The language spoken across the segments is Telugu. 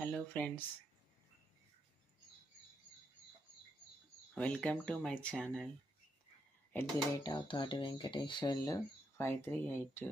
Hello friends, welcome to my channel @Thoti Venkateshwarlu 5382.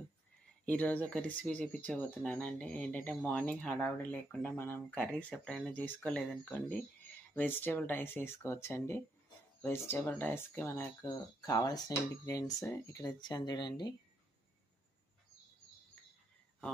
ఈరోజు ఒక రెసిపీ చూపించబోతున్నానండి. ఏంటంటే మార్నింగ్ హడావుడి లేకుండా మనం కర్రీస్ ఎప్పుడైనా చేసుకోలేదనుకోండి, వెజిటేబుల్ రైస్ వేసుకోవచ్చండి. వెజిటేబుల్ రైస్కి మనకు కావాల్సిన ఇంగ్రీడియంట్స్ ఇక్కడ ఇచ్చాను చూడండి.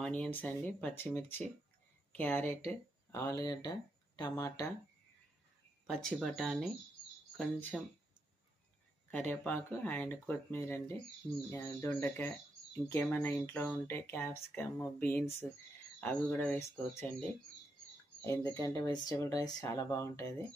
ఆనియన్స్ అండి, పచ్చిమిర్చి, క్యారెట్, ఆలుగడ్డ, టమాటా, పచ్చి బఠానీ, కొంచెం కరివేపాకు అండ్ కొత్తిమీర అండి, దొండకాయ, ఇంకేమైనా ఇంట్లో ఉంటే క్యాప్సికమ్, బీన్స్ అవి కూడా వేసుకోవచ్చండి. ఎందుకంటే వెజిటేబుల్ రైస్ చాలా బాగుంటుంది.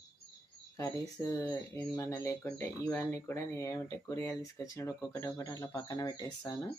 కర్రీస్ ఏమన్నా లేకుంటే ఇవన్నీ కూడా నేను ఏమంటే కూరగాయలు తీసుకొచ్చినప్పుడు ఒక్కొక్కటి అట్లా పక్కన పెట్టేస్తాను.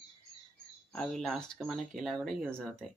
అవి లాస్ట్కి మనకి ఇలా కూడా యూజ్ అవుతాయి.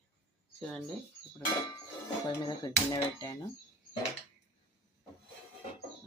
చూడండి, ఇప్పుడు పొయ్యి మీద ఒక గిన్నె పెట్టాను.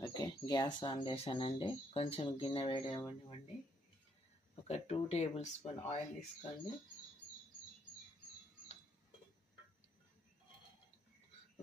ఓకే, గ్యాస్ ఆన్ చేశానండి. కొంచెం గిన్నె వేడి అవ్వనివ్వండి. ఒక 2 టేబుల్ స్పూన్ ఆయిల్ తీసుకోండి.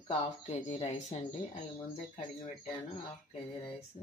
ఒక 1/2 కేజీ రైస్ అండి, అవి ముందే కడిగి పెట్టాను. 1/2 KG rice.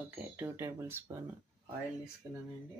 Okay, 2 table spoon oil తీసుకున్నానండి.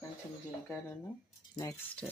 కొంచెం జీలకర్రను, నెక్స్ట్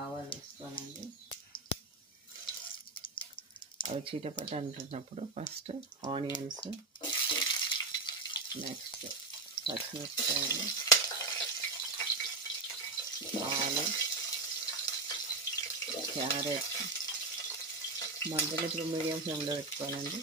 ఆవాలు వేసుకోనండి. అవి చీటపట్ట అంటున్నప్పుడు ఫస్ట్ ఆనియన్స్, నెక్స్ట్ పచ్చిమిరపకాయలు, ఆలు, క్యారెట్, మధ్యలో ఇప్పుడు మీడియం ఫ్లేమ్లో పెట్టుకోవాలండి.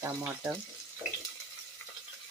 టమాటో,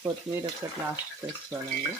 కొత్తిమీర ఒక్కటి లాస్ట్ వేసుకోవాలండి.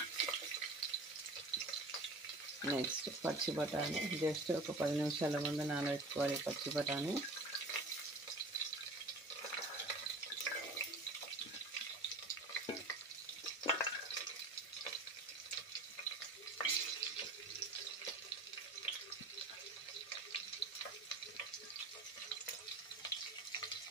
నెక్స్ట్ పచ్చి బఠానీ, జస్ట్ ఒక 10 నిమిషాల ముందు నానబెట్టుకోవాలి పచ్చి బఠానీ.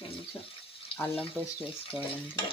కొంచెం అల్లం పేస్ట్ వేసుకోవాలండి.